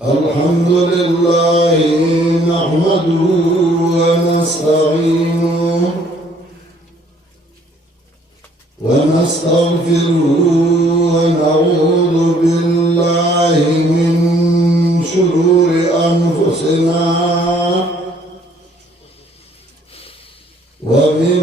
الحمد لله نحمده ونستعينه ونستغفره ونعوذ بالله من شرور أنفسنا ومن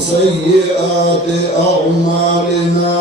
سيئات أعمالنا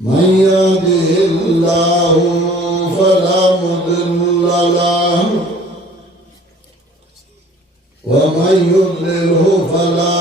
من يهده الله فلا مضل له ومن يضلله فلا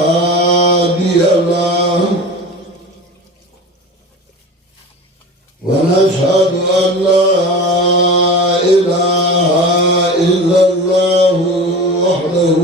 هادي له ونشهد أن لا إله إلا الله وحده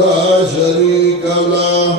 لا شريك له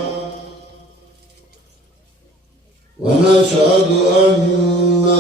ونشهد أن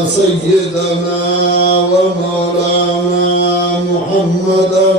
سيدنا ومولانا محمدا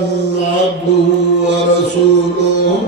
عبده ورسوله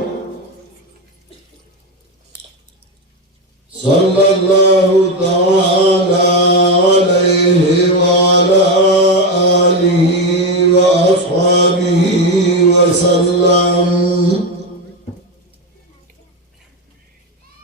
صلى الله تعالى عليه وعلى آله وأصحابه وسلم.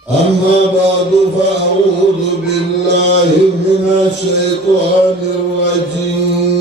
أما بعد فأعوذ بالله من الشيطان الرجيم.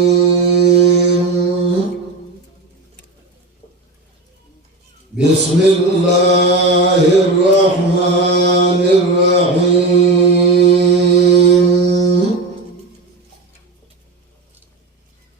بسم الله الرحمن الرحيم.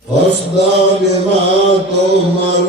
فاصدع بما تؤمر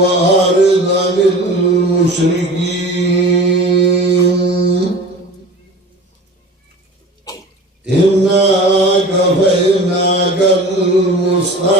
وأعرض عن المشركين إنا كفيناك المستهزئين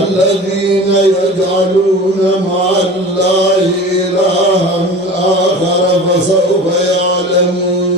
الذين يجعلون مع الله إلها آخر فسوف يعلمون.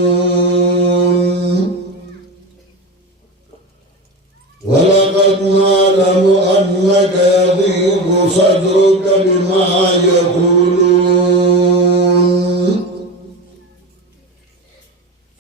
ولقد نعلم أنك يضيق صدرك بما يقولون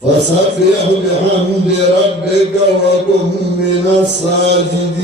فسبح بحمد ربك وكن من الساجدين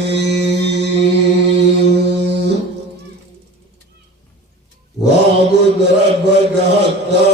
واعبد ربك حتى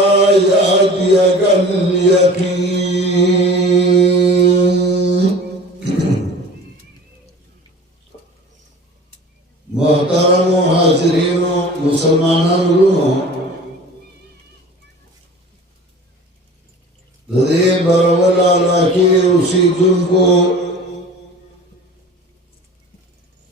يأتيك اليقين. محترم حاضرین مسلمانانو دې برول علاقې اوسېدونکو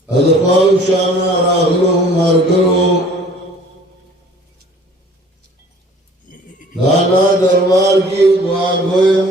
ادفاو شانا راغلو مارګرو لالا دربار کې دعا کوم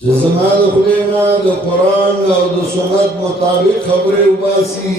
چې زما د خدای نه د قرآن او د سنت مطابق خبرې وباسي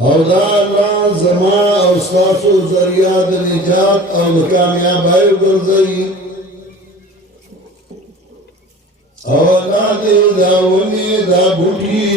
او دا الله زما او ستاسو ذریعہ د نجات او د کامیابۍ وګرځوي او الله دې دا ونې دا بوټي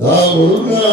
دا غرونه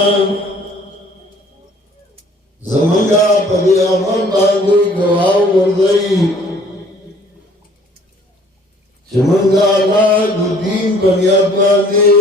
زمونږه په دې عمل باندې ګواه وګرځوي چې مونږ الله د دین په نیت باندې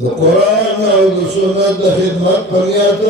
د قرآن او د سنت د خدمت په نیت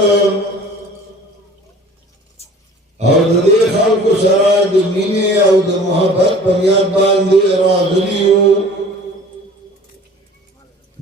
او د دې خلکو سره د مینې او د محبت په نیت باندې راغلي یو.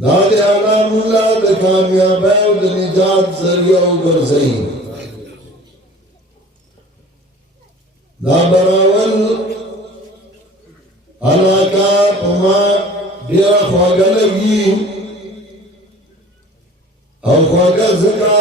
دا د الله مولا د کامیابۍ او د نجات ذریعہ وګرځوي. دا براول علاقه په ما ډېره خواږه لګي او خواږه ځکه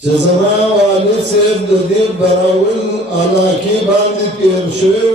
چې زما والد صاحب د دې براول علاقې باندې تېر شوی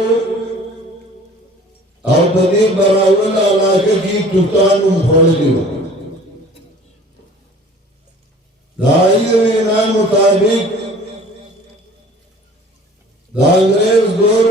او په دې براول علاقه کې توتان هم خوړلي وو. د هغې وینا مطابق د انګریز دور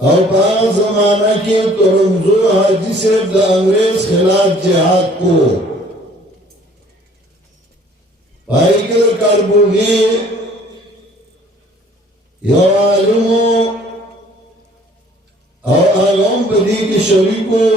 او پا زمانہ کی ترمزو حاجی صاحب دا انگریز خلاف جہاد کو پائی کر کربوگی یو عالمو او آغام بدی کی شریکو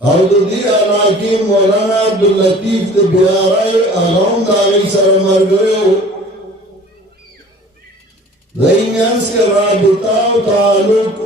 او دی علاقی مولانا عبداللطیف دا بیارائی آغام دا آغی سر مرگریو دائمیانس کے رابطہ و تعلق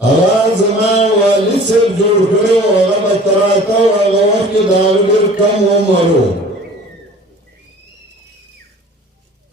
آغاز زمان والد سے جوڑ کرے و آغا بطراتا و آغا وقت داغیر کم عمرو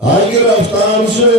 آگے رفتار سے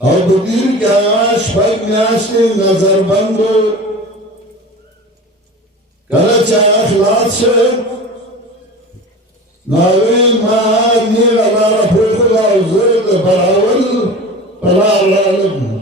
اور بدیر کے آغاز شپک میاشتے نظر بندو کلچ اخلاص سے ناویل ماہر نیر اللہ رفوق اللہ زرد براول پلار لالم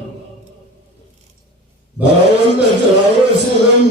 براول دا چراول سلم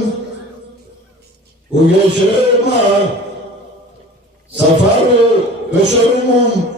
اگشر ما سفارو کشرمم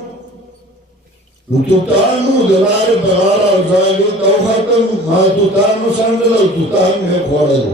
توتانو دلار بغارا وزاگی توختم ما توتانو سندل و توتان میں خوڑل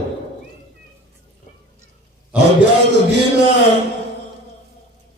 اور بیاد دینا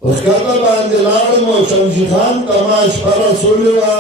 اس کتا باندے لارم و شمشی خان تماش پر رسولی وا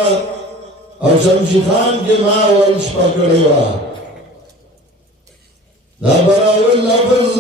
اور شمشی خان کے ماں ورش پکڑی وا دا براول لفظ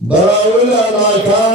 براول علاقہ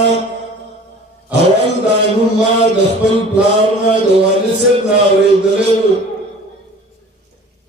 اول دانون ما دخپل پلارنا دوانی سب ناوری دلیو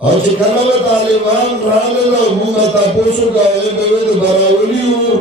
اور چکلو طالبان راللو مونگا تاپوسو کاوے بیوید براولیو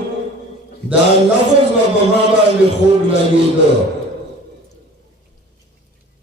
دا لفظ با بما باندې خوب لگیدو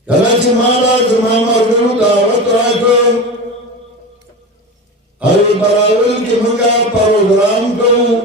کله چې ما دا زما مرګرو دعوت راکړ او براول کې موږ پروګرام کوو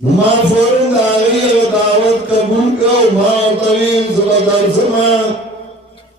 نو ما فورن دا غیر دعوت قبول کړو ما طویل زما درسما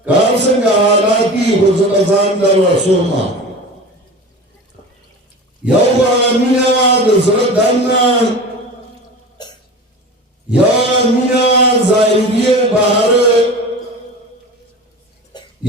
کار څنګه حالاتی خو زما ځان در رسوما یو مینا دسر دننا یا مینا زائدی بہر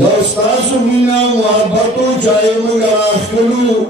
یا استاسو مینا محبتو چاہے منگا آخلو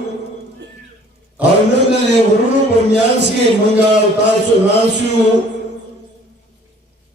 اور ندنے غرونو پمیانس کے منگا تاسو ناسیو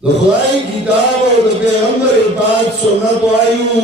دو خدای کتاب و دو پیغمبر پاک سنت وائیو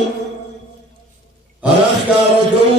اراخ کارکو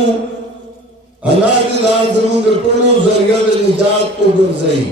اللہ دی دان زمان در کنو ذریعہ نجات کو گرزئی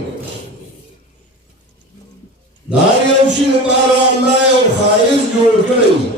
داری اوشی دبارا اللہ اور خائص جوڑ کرئی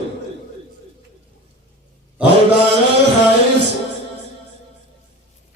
اور دانا خائص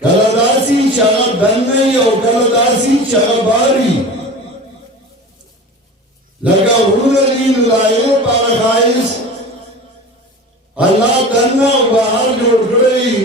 کلداسی چاہ بننی اور کلداسی چاہ باری لگا غرون لین لائن پارا خائص اللہ دننا باہر جوڑ کرئی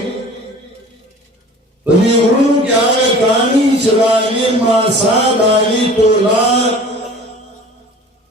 بلی غرون کے آگے کانی چلاگی ماساد آگی تولا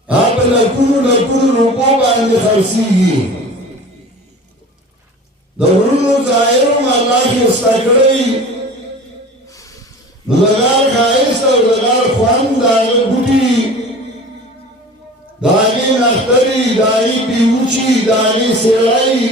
آپ لکون روپو باندے خرسی گی دا غرون ظاہروں اللہ کی استقرئی لگار خائص اور لگار خوان داگی بوٹی داگی نختری داگی پیوچی داگی سیرائی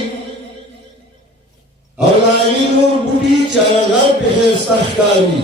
اور لائنی نور بوٹی چاہا گھر پہ خیستخکاری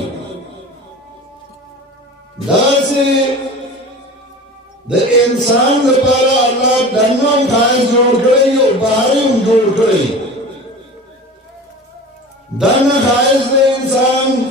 دا سے دا انسان دا پارا اللہ دنم خائص جوڑ کرئی اور باہرم جوڑ کرئی دن خائص دا انسان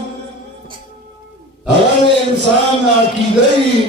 اگر انسان عقیدئی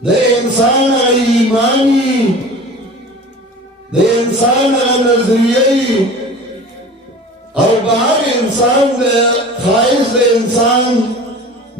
دا انسان ایمانی دا انسان نظریئی اور باہر انسان دا خائص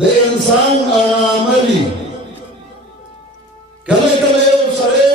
دا انسان عملی کلے کلے سرے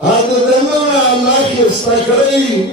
آدھدنگا اللہ کی استقرئی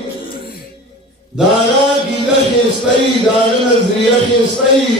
داغا گیدہ خیستئی داغا نظریہ خیستئی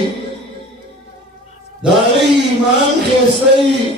داغا ایمان خیستئی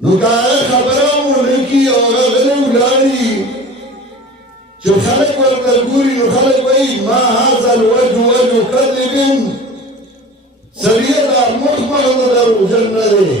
نکارہ خبرہ مولکی اور غلو لاری جو خلق ورطلگوری نو خلق وئی ما حاضر الوجه وجه کذبن سریعہ دار مخمر در جنہ دے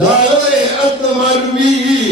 داغه اتن معلومیږي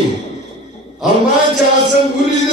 او ما چې اسن ولید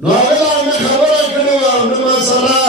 نو هغه خبره کړې و نو مسله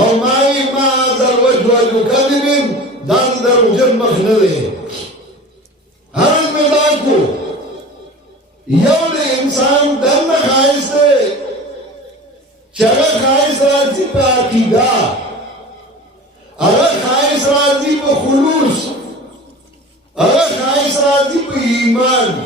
او ما دروجو کذب دان دروجن مخنه دی هر میدان کو یو انسان دنه خایس دی چې هغه خایس راځي په عقیده هغه خایس راځي په خلوص هغه خایس راځي په ایمان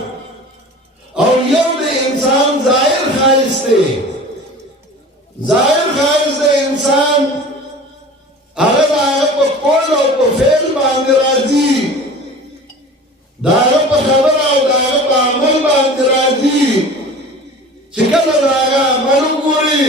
او یو انسان ظاهر خایس دی ظاهر خایس دی انسان هغه په قول او په فعل باندې راځي دا په خبره او دا په عمل باندې راځي چې کله دا عمل وګوري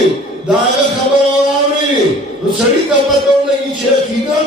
دا خبره واوري نو سړی ته پته ولګي چې یقینا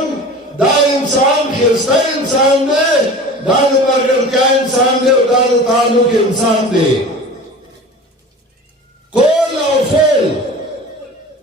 دا انسان ښایسته انسان دی دا د برکتیا انسان دی او دا د تعلق انسان دی قول او فعل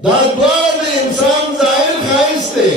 دا دواړه د انسان ظاهر ښایست دی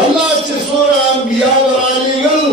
الله چې څومره انبیا ورالېږل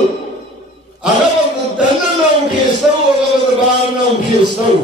هغه به د دننه نه هم ښایسته و هغه به د بهر نه هم ښایسته و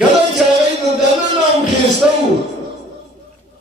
کله چې هغوی د دننه نه هم ښایسته و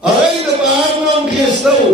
هغوی د بهر نه هم ښایسته و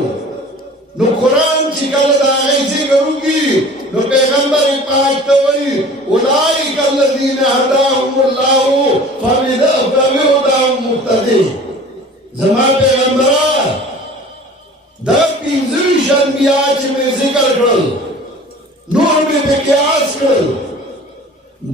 نو قرآن چې کله د هغوی ذکر وکړي نو پیغمبر پاک ته وایي اولئک الذین هداهم الله فبهداهم مقتدی زما پیغمبره دا پنځه ویشت انبیا چې مې ذکر کړل نور مې په قیاس کړل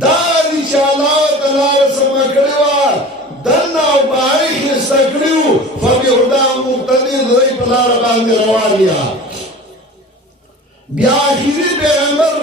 دا دي چې الله تعالی رسمه کړې وه دننه او بهر یې ښایسته کړي وو فبهداهم مقتدي د دوی په لاره باندې روان یا بیا آخري پیغمبر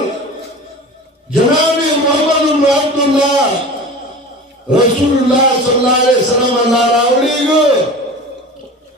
جناب محمد بن عبدالله رسول الله صلی الله علیه وسلم الله راوړېږو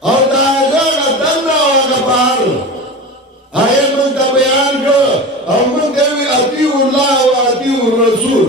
او دا هغه دننه او هغه بهر هغه موږ ته بیان کړه او موږ ته وی اطیعوا الله و اطیعوا الرسول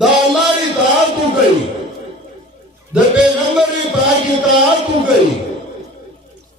دا الله اطاعت وکړئ د پیغمبر پاک اطاعت وکړئ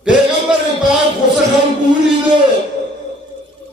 پیغمبر پاک خو څه خلکو ولیده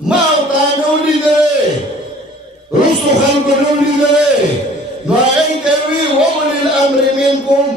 ما او تا نه ولیدلی رسو خلکو نه ولیدلی نو هغوی ته وی واولي الامر منکم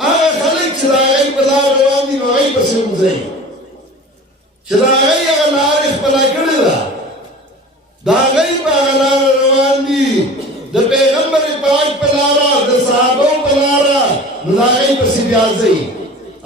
هغه خلک چې د هغوی په لار روان دي نو هغوی پسې وځئ چې د هغوی هغه لارې خپله کړې ده د هغوی په هغه لاره روان دي د پیغمبر پاک په لاره د صحابو په لاره نو د هغوی پسې بیا ځئ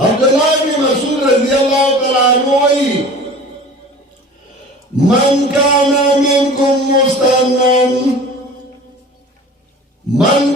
عبدالله بن مسعود رضی الله تعالی عنه وایي من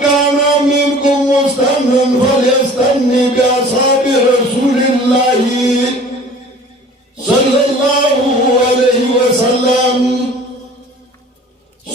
کان منکم مستنن فلیستنی باصحاب رسول الله صلی الله علیه وسلم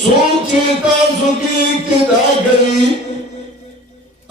څوک چې تاسو کې اقتدا کوي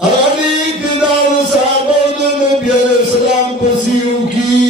هغه اقتدا د صحابه د نبي علیه السلام پسې وکړي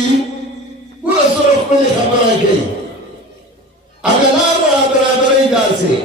اوس سره خپلې خبره کوي هغه لار برابرۍ داسې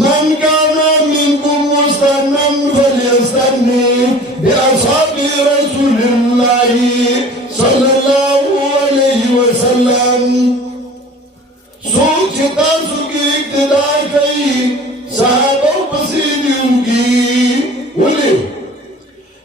من کان منکم مستنن فلیستنی باصحاب رسول الله صلی الله علیه وسلم څوک چې تاسو کې اقتدا کوي صحابه پسې دې وکړي ولې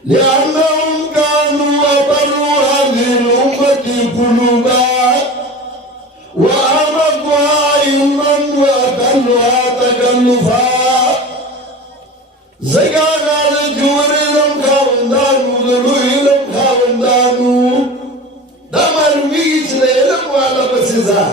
لأنهم كانوا أبر هذه الأمة قلوبا وأعمقها علما وأقلها تكلفا زګانا د جوړ علم خاوندانو د لوی علم خاوندانو دا معلومیږي چې د علم والا پسې ځه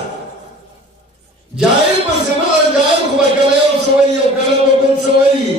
جاهل پسې مه جاهل خو به کله یو څه وایي او کله به بل څه وایي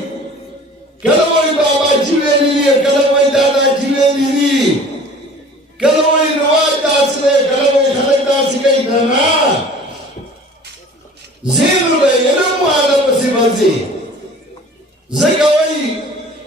کله وایي باباجي ویلي دي کله وایي داداجي ویلي دي کله وایي رواج داسې دی کله وایي خلک داسې کوي نه نه زینو د علم والا پسې به ځې ځکه وایي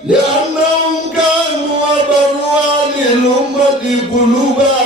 لأنهم كانوا أبر هذه الأمة قلوبا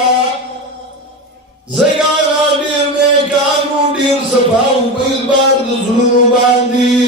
ځکه هغه ډېر نیکانو ډېر صفاو په اعتبار د زړونو باندې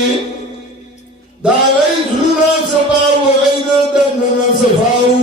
د هغوی زړونه صفاو هغوی د دننه صفاو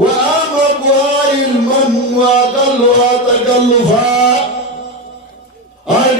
وأعمقها علما وأقلها تکلفا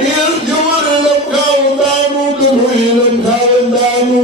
ډېر ژور علم خاوندانو د لوی علم خاوندانو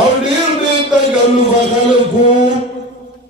او ډېر بې تکلفه خلکو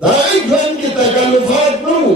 د هغوی ژوند کې تکلفات نه وو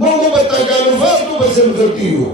موږ به تکلفاتو پسې نښتي یو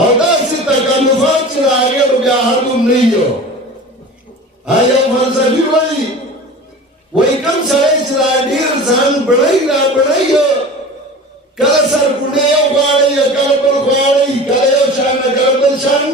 او داسې تکلفات چې د هغې به بیا حد هم نه یو یو فلسفي وایي کوم سړی چې دا ډېر ځان بړی را بړی کله سرکونډې یو غواړي کله بل غواړي کله یو شان کله بل شان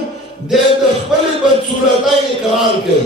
دی د خپلې بدصورتۍ اقرار کوي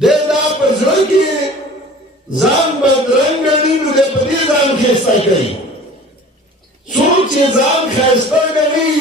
دی دا په زړه کې ځان بدرنګ ګڼي نو دی په دې ځان ښایسته کوي څوک چې ځان ښایسته ګڼي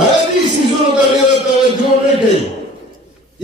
هغه دې څیزونو ته ډېره توجه نه کوي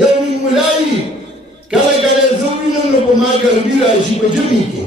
یو نیم ملایي کله کله زه وینم نو په ما ګرمي راشي په ژمي کې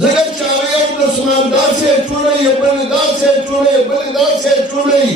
ځکه چې هغه یو دسمال داسې اچولی بل داسې اچولی بل داسې اچولی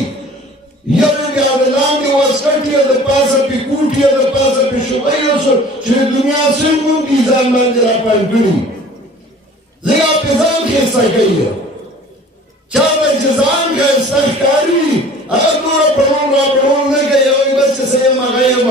یو یې بیا د لاندې واسکټ یې د پاسه پې کوټ یې د پاسه پې شوی چې د دنیا څه مونږ ځان باندې راپاڼ کړي ځکه پې ځان ښایسته کوي چا ته چې ځان ښایسته ښکاري هغه دومره پړول راپړول نه کوي هغوی بس چې څه یم هغه یم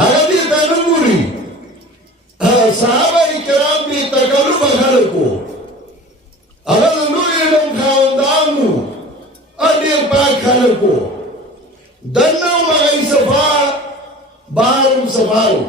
هغه دې ته نه ګوري صحابه کرام بې تکلفه خلک وو هغه د لوی علم خاوندان وو ډېر پاک خلک وو دننه هم هغوی صفا بهر هم صفا وو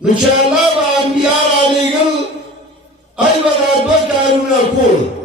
نو چې الله به انبیا رالېږل هغوی به دا دوه کارونه کول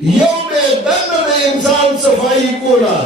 یو به یې دننه د انسان صفایي کوله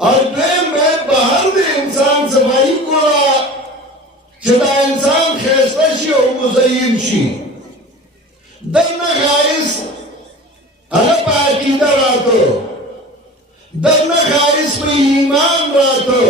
او دویم به یې بهر د انسان صفایي کوله چې دا انسان ښایسته شي او مزین شي دننه ښایست هغه په عقیده راته دننه ښایست په ایمان راته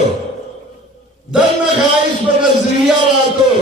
دننه ښایست په نظریه راته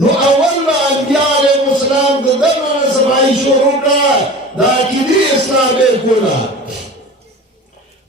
نو اول به انبیا علیهم السلام د دننه نه صفایي شروع کړه د عقیدې اصلاح به یې کوله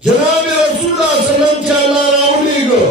جناب رسول الله صلی الله علیه وسلم چې الله راولېږه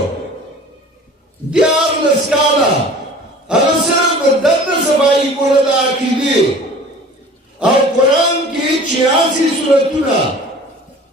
دیارلس کاله هغه صرف د دننه صفایي کوله د عقیدې او قرآن کې 86 سورتونه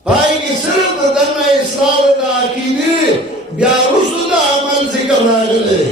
پای کې صرف د دننه اصلاح د عقیدې بیا وروسته د عمل ذکر راغلی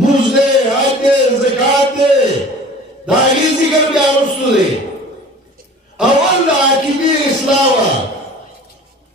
مونځ دی حج دی زکات دی د هغې ذکر بیا وروسته دی اول د عقیدې اصلاح وه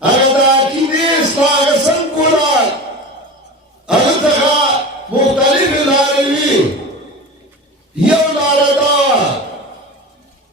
هغه د عقیدې اصلاح هغه څنګه کوله هغه څخه مختلفې لارې وي یو لاره دا وه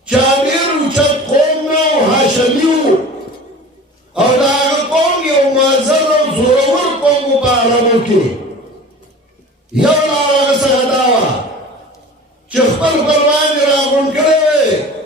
چې ډېر اوچت قوم نه و هاشمي و او د هغه قوم یو معذر او زورور قوم و په عربو کې یو لاره هغه څخه دا وه چې خپل خپلوان یې راغونډ کړی وی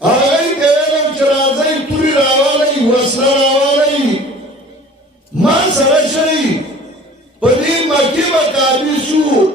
هغوی ته ویلم چې راځئ تورې راولئ وسله راولئ ما سره شئ په دې مکې به قابل شو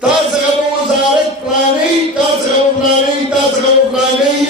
تا څخه به وزارت پلانۍ تا څخه به پلانۍ تا څخه به پلانۍ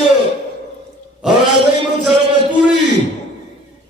او راځئ موږ سره به توري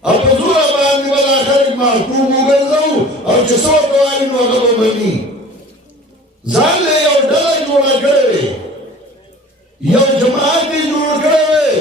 او په زوره باندې به دا خلک محکوم وګرځو او چې څه ورته وایي نو هغه به مني ځان له یو ډله جوړه کړې وې یو جماعت یې جوړ کړی وی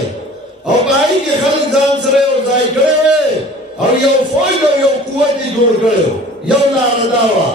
او په هغې کې خلک ځان سره یو ځای کړی وی او یو فوج او یو قوت یې جوړ کړی و یو لاره دا وه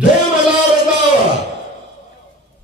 دویمه لاره دا وه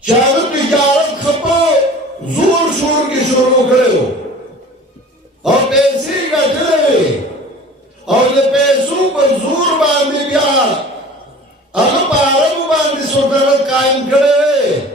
چې هغه تجارت ښه په زور شور کې شروع کړی و او پیسې ګټلې وې او د پیسو په زور باندې بیا هغه په عربو باندې سلطنت قایم کړی وی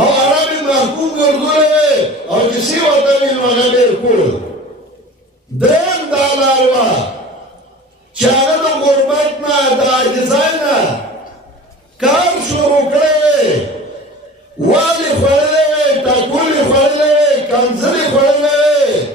او عرب یې محکوم ګرځولی وی او چې څه ورته وي نو هغه ډېر کړل درېیم دا لار وه چې هغه د غربت نه د عاجزۍ نه کار شروع کړی وی والې خوړلی وی ټاکول یې خوړلی وی کنځل یې خوړلی وی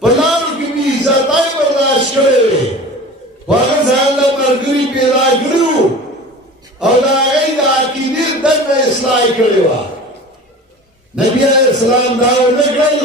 په لارو کې بې عزتۍ برداشت کړی وی خو هغه ځان له ملګري پیدا کړي وو او د هغې د عقیدې دننه اصلاح یې کړې وه نبي علیه السلام دا ونه کړل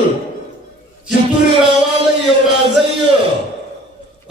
چې تورې راوالی یو راځئ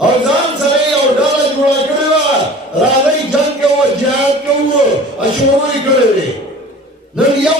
او ځان سره یو ډله جوړه کړې وه راځئ جنګ کوو جهاد کوو شروع یې کړی دی نن یو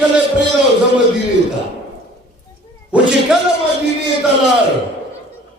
کله پرېږده زه مدینې ته و چې کله مدینې ته لاړ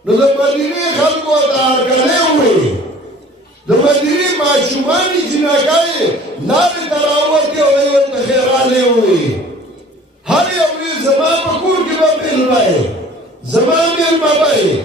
نو د مدینې خلکو ته هرکلی وویل د مدینې ماشومانې جنکۍ لارې ته راوتې او دی ورته خیرانې وویل هر یو یې زما په کور کې به مېلمه یې زما مېلمه به یې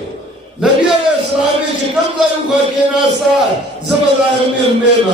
نبی علیه السلام یې چې کوم ځای وښه کېناسته زه به د هغه مېلمه یم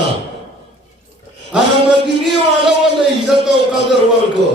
هغه مدینې والا ورته عزت او قدر ورکړو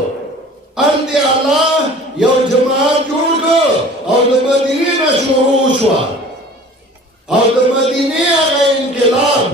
ان دې الله یو جماعت جوړ کړ او د مدینې نه شروع شوه او د مدینې هغه انقلاب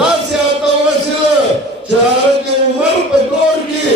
داسې هلته ورسېده چې حضرت عمر په دور کې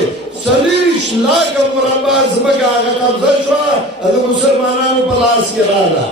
40 لاکه مربع ځمکه هغه قبضه شوه د مسلمانانو په لاس کې راغله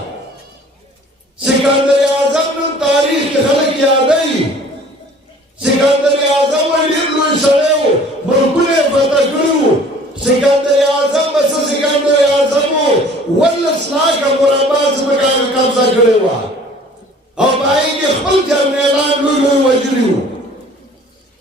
سکندر اعظم نن تاریخ کې خلک یادوي سکندر اعظم ډېر لوی سړی و ملکونه یې فتح کړي وو سکندر اعظم بس سکندر اعظم و 19 لاکه مربع ځمکه هغه قبضه کړې وه او په هغې کې خپل جرنیلان لوی لوی وژلي وو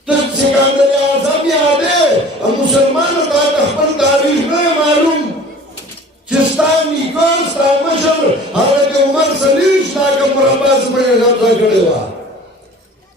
ته سکندر اعظم یادې او مسلمانو ته د خپل تاریخ نه معلوم چې ستا نیکه ستا مشر حضرت عمر 40 لاکه مربع ځمکه قبضه کړې وه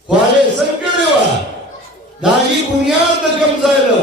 خو هغې څنګه کړې وه د هغې بنیاد د کوم ځای نه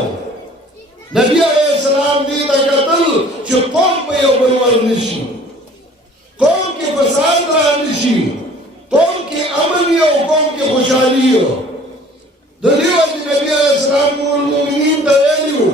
نبی علیه السلام دې ته کتل چې قوم په یو بل ورنشي قوم کې فساد رانشي قوم کې امن یو قوم کې خوشحالي یو د دې وجې نبی علیه السلام المؤمنین ته ویلي وو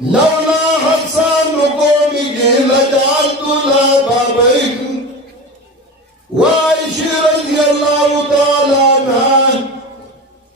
لولا حسن قومه لجعلت لها بابين وعائشة رضي الله تعالى عنها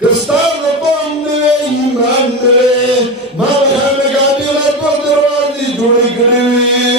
کستار د قوم نه ایمان نه ما خلک عادلت په دروازې جوړې کړې وي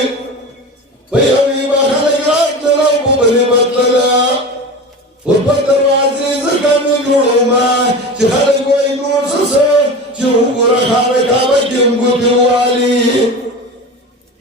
په یوې ما خلک راتلل او په بلې بدلله او په دروازې ځکه مې جوړوم چې خلک وایي نور څه چې وګوره خانه کعبه کې هم ګوتې ووالي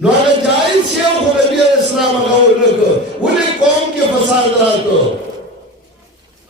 نو هغه جایز شی خو نبي علیه السلام هغه ونه کړ ولې قوم کې فساد راکړ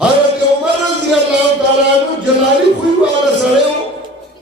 حضرت عمر رضی اللہ تعالیٰ عنہ جلالی خوی والا سڑے ہو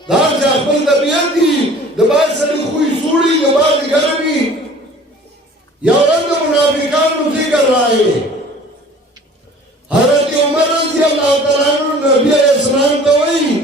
دار سے اخبر طبیعت دی دباز سڑی خوی سوڑی دباز گرمی یورد منافقان نفی کر رہے حضرت عمر رضی اللہ تعالیٰ عنہ نبی علیہ السلام توئی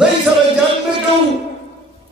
دائی سر جنگ نکو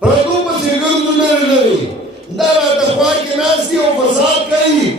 پردو پسی گرد لرلوی دارا تخواہ کی ناسی و فساد کئی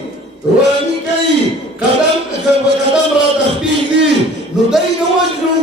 روانی کئی قدم را تخبیق دی نو دای نو وجنو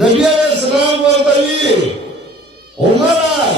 نبی علیہ السلام ورطوی عمرہ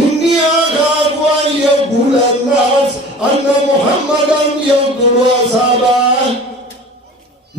انی آخاف ان یقول الناس ان محمدا یقتل اصحابہ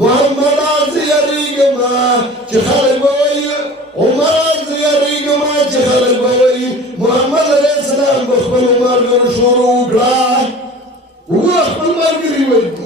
محمد آزی یریگما چی خلق بوئی عمر آزی یریگما چی خلق بوئی محمد علیہ السلام بخبر عمر شروع اکڑا وہ خپل مرګري وایي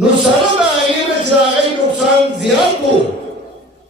نو سره دا یې نه چې هغه نقصان زیات وو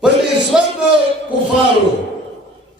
په نسبت د کفارو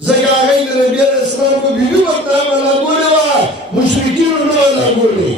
ځکه هغه د نبي علیه السلام په بیبي ورته لګولې وه مشرکینو نه وه لګولې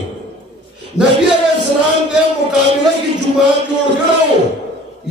نبي علیه السلام د مقابله کې جومات جوړ کړی و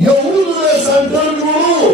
یهودو یې سنټر جوړ و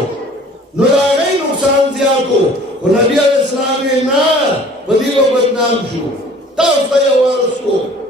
نو د هغې نقصان زیات و خو نبي علیه السلام یې نه په دې به بدنام شو تاسو ته یې ورس کو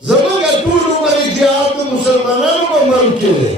زمانگ طول عمر جہاد تو مسلمانانو کو ملک کے لئے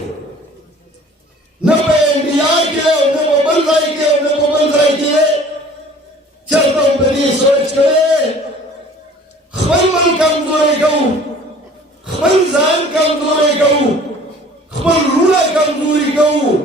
نہ پہ انڈیا کے لئے نہ پہ بلزائی کے لئے نہ پہ بلزائی کے لئے چلتا ہوں پہلی سوچ کرے خبر من کمزوری کہوں خبر زان کمزوری کہوں خبر رولا کمزوری کہوں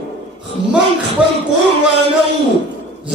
من خبر کور وانہوں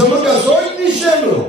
زمانگ سوچ نیشنو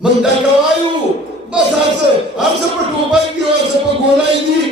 من دا کوایو بس هر څه په ټوپک دي او هر څه په ګولۍ دي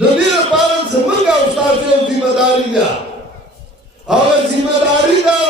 د دې لپاره زموږ او ستاسو یو ذمه داري ده هغه ذمه داري ده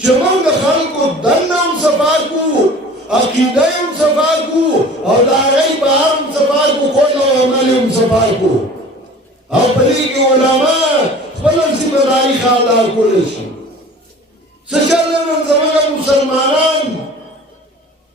چې موږ د خلکو دنده هم صفا کړو عقیده یې هم صفا کړو او د هغې بهر هم صفا کړو قول او عمل یې هم صفا کړو او په دې کې علما خپله ذمه داري ښه ادا کولی شي څه چل نن زموږ مسلمانان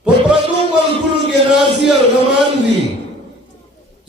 په پردو ملکونو کې ناسي ارغمان دي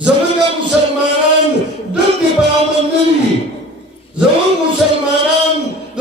زموږ مسلمانان دلته په امن نه دي زموږ مسلمانان د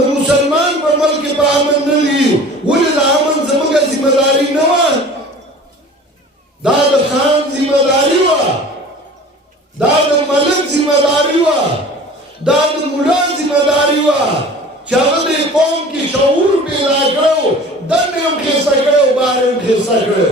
وا چې هغه د قوم کې شعور پیدا کړو دنې هم ښایسته کړی او بهر هم ښایسته کړی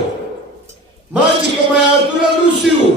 ما چې کوم آیاتونه لوستي وو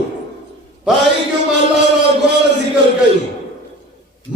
په هغې کې هم الله را دواړه ذکر کوي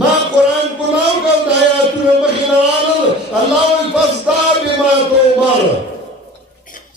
ما قرآن کلاو کړ د آیاتونه مخې نه راغلل الله وایي فاصدع بما تؤمر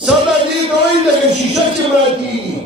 صدا دې ته وایي لکه شیشه چې ماتېږي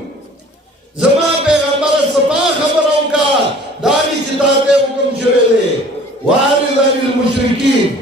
زما پیغمبره صفا خبره وکړه دا دي چې تا ته حکم شوی دی واعرض عن المشرکین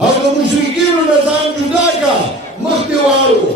او د مشرکینو نه ځان جدا کړه مخ دې واړو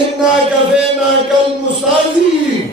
انا کفیناک المستهزئین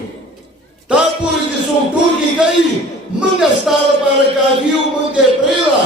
تا پورې چې څوک ټوکې کوي موږ ستا لپاره کافي یو موږ ته پرېږده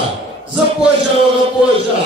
زه پوه شه هغه پوه شه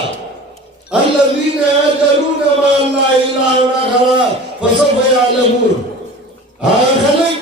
الذین یجعلون مع الله إلها آخر فسوف یعلمون هغه خلک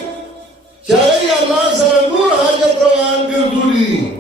چې هغوی الله سره نور حاجت روان ګرځولي دي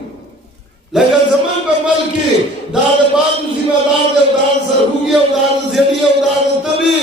لکه زموږ په ملک کې دا د بادو ذمه دار دی او دا د سرخوږي او دا د زیړي او دا د تبې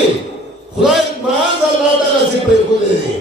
خدای معاذ الله دغسې پرېښودی دی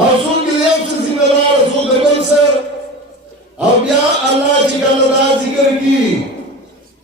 او څوک د یو څه ذمه دار څوک د بل څه او بیا الله چې کله دا ذکر کړي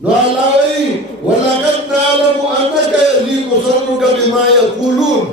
نو الله وایي ولقد نعلم انک یضیق صدرک بما یقولون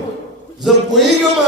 زه پوهېږم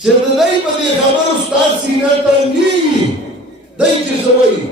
چې د دوی په دې خبرو ستا سینه تنګېږي دی چې څه وایي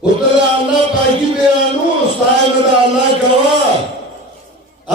خو ته د الله پاکي بیانو ستاینه د الله کوه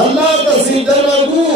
الله ته سجده لګو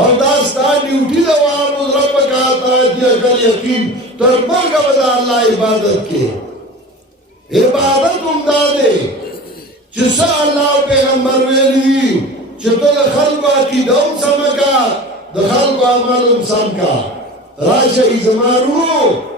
او دا ستا ډیوټي ده واعبد ربک حتی یأتیک الیقین تر مرګه به د الله عبادت کې عبادت هم دا دی چې څه الله او پیغمبر ویلي دي چې ته د خلکو عقیده هم سمه کړه د خلکو عمل هم سم کړه راشه زما ورونو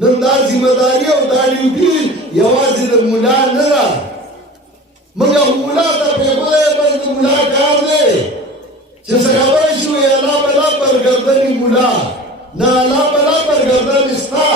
نن دا ذمهداري او دا ډیوټي یوازې د ملا نه ده موږ ملا ته پرېښودی بس د ملا کار دی چې څه خبره شوې الله بلا پر ګردنې ملا نه الله بلا پر ګردنې ستا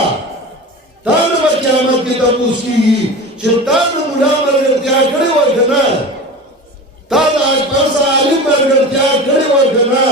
تا نه به قیامت کې تپوس کېږي چې تا د ملا ملګرتیا کړې وه که نه تا د اکبر سره عالم ملګرتیا کړې وه که نه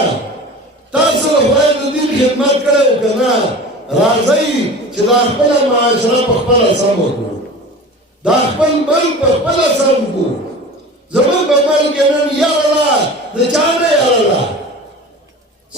تا سره خدای د دین خدمت کړی و که نه راځئ چې دا خپله معاشره په خپله سمه کړو دا خپل ملک په خپله سم کړو زموږ په ملک کې نن یاره ده د چا نه یاره ده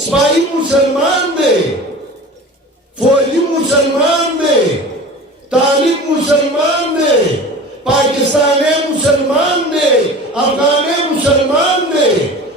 سپایي مسلمان دی فوجي مسلمان دی طالب مسلمان دی پاکستانی مسلمان دی افغانی مسلمان دی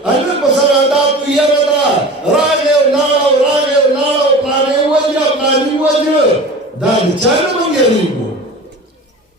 انن په سرحداتو یره ده راغې او لاړه او راغې او لاړه او پلانې ووجه پلانې ووجه دا د چا نه موږ یېرېږو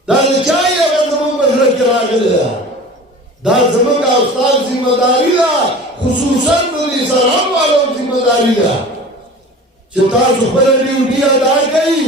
دا د چا یره زموږ په زړه کې راغلې ده دا زموږ او ستاسو ذمهداري ده خصوصا د دې سرحد والو ذمهداري ده چې تاسو خپله ډیوټي ادا کوئ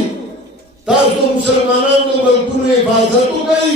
تاسو مسلمانانو د ملکونو حفاظت وکئ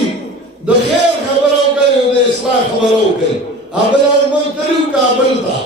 د خیر خبره وکئ او د اصلاح خبره وکئ ابل موږ تلو کابل ته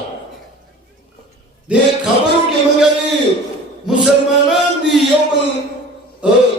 دې خبرو کې موږ مسلمانان دي یو بل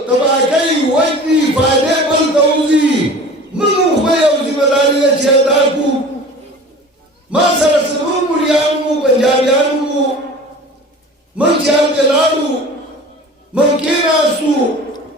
تباه کوي وجدي فایدې بل ته وځي موږ خو یو ذمهداري ده چې ادا کړو ما سره زموږ مریان وو پنجابیان وو موږ چې هلته لاړو موږ کېناستو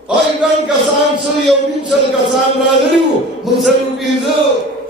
او ګڼ کسان سل یو نیم سل کسان راغلي وو موږ څلور پنځه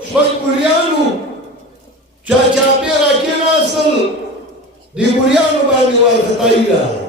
شپږ مریان وو چا چاپېره کېناستل دې مریانو باندې وارخطایي راغله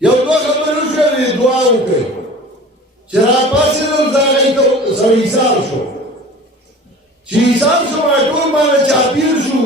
یو دوه خبرې وشوې دعا وکړئ چې راپاڅېدل زه هغوی ته سره ایثار شو چې ایثار شو ما ټول باندې چاپېر شو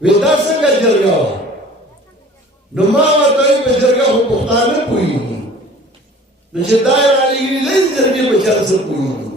وی دا څنګه جرګه وه نو ما ورته وایي په جرګه خو پښتانه پوهېږي نو چې دا یې رالېږلي دی جرګې په چا څه پوهېږي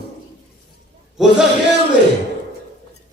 خو زه خیر دی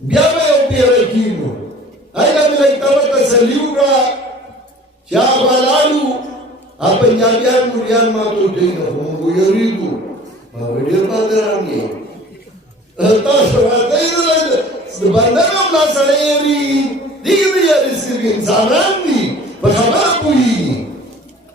بیا به یو پیره کېږو هغه مې لږ ته تسلي وکړه چې هغه لاړو پنجابیان مریان ما ته وکړئ نو خو موږ ویرېږو ما وایي ډېر بادران یې تاسو راته د بندر هم لا سړی یېرېږي دې کې مې یاري صرف انسانان دي په خبره پوهېږي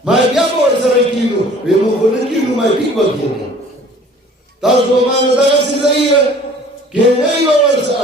ما بیا به ورسره کېنو ویې موږ خو نه کېنو ما ټیک به کېنو تاسو به مانه دغسې ځئ کېنئ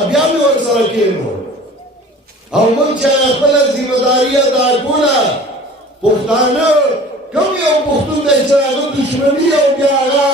بیا مې ورسره کېنو او موږ چې خپله ذمهداري ادا کوله پښتانه کوم یو پښتون دی چې هغه دشمني او بیا هغه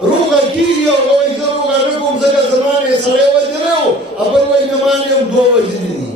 روغه کېږي او وایي زه روغه نه کوم ځکه زما مې سړی وژلی و او بل وایي نه ما مې هم دوه وژلي دي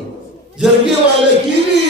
جرګې والا کېږي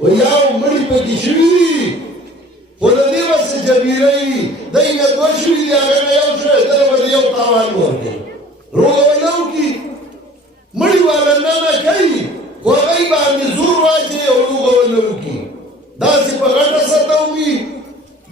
وایي یا مړي پکې شوي دي خو د دې به څه جبیره وي دی نه دوه شوي دي هغه نه یو شوی دله به د یو تاوان ورکوي روغه به نه وکړي مړي والا نه کوي خو هغوی باندې زور واچوي او روغه به نه وکړي داسې په غټه سطح وي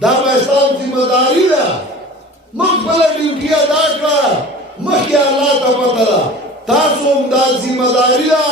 دا به ستاسو ذمهداري ده موږ خپله ډیوټي ادا کړه مخکې الله ته پته ده تاسو هم دا ذمهداري ده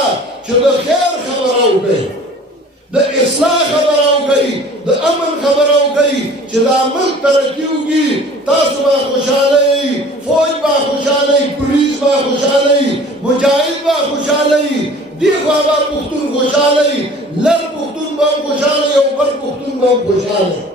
چې د خیر خبره وکړئ د اصلاح خبره وکړئ د امن خبره وکړئ چې دا ملک ترقي وکړي تاسو به خوشحاله یئ فوج به خوشحاله یئ پولیس به خوشحاله یئ مجاهد به خوشحاله یئ دې خوا به پښتون خوشحاله یئ لر پښتون به هم خوشحاله یئ او بل پښتون به هم خوشحاله یئ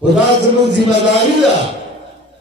خو دا زموږ ذمهداري ده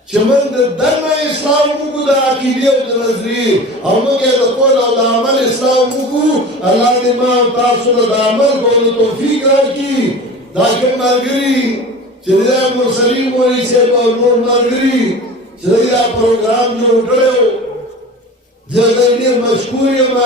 چې موږ د دننه اصلاح وکړو د عقیدې او د نظریې او موږ یې د قول او د عمل اصلاح وکړو الله دې ما او تاسو له د عمل کولو توفیق راکړي دا کوم ملګري چې د مرسلین مولوي صاحب او نور ملګري چې دا پروګرام جوړ کړی و زه ډېر مشکور یم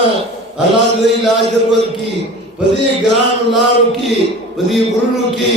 الله دې له اجر ورکړي په دې ګرانو لارو کې په دې غرونو کې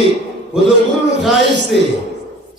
خو د غرونو ښایست دی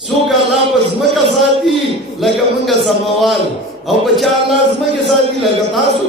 څوک الله په ځمکه ساتي لکه موږ سموال او په چا الله ځمکه ساتي لکه تاسو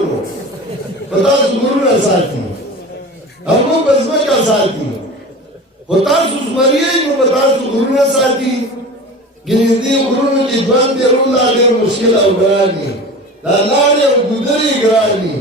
په تاسو غرونه ساتي او موږ په ځمکه ساتي خو تاسو زمریه نو په تاسو غرونه ساتي ګینې دې غرونو کې ژوند تېرول دا ډېر مشکل او ګران دي دا لارې او ګودرې ګران دي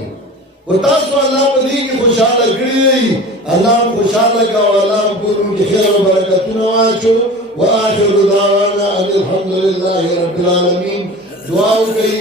و تاسو الله په دې کې خوشاله کړی دی الله خوشاله کا او الله کورونو کې خیر او برکتونه واچو واخر دعوانا ان الحمد لله رب العالمین دعا وکړئ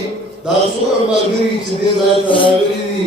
دا څومره ملګري چې دې ځای ته راغلي دي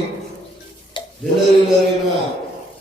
د لرې لرې نه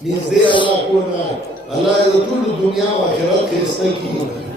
نږدې علاقو نه الله یې د ټولو دنیا او آخرت ښایسته کړي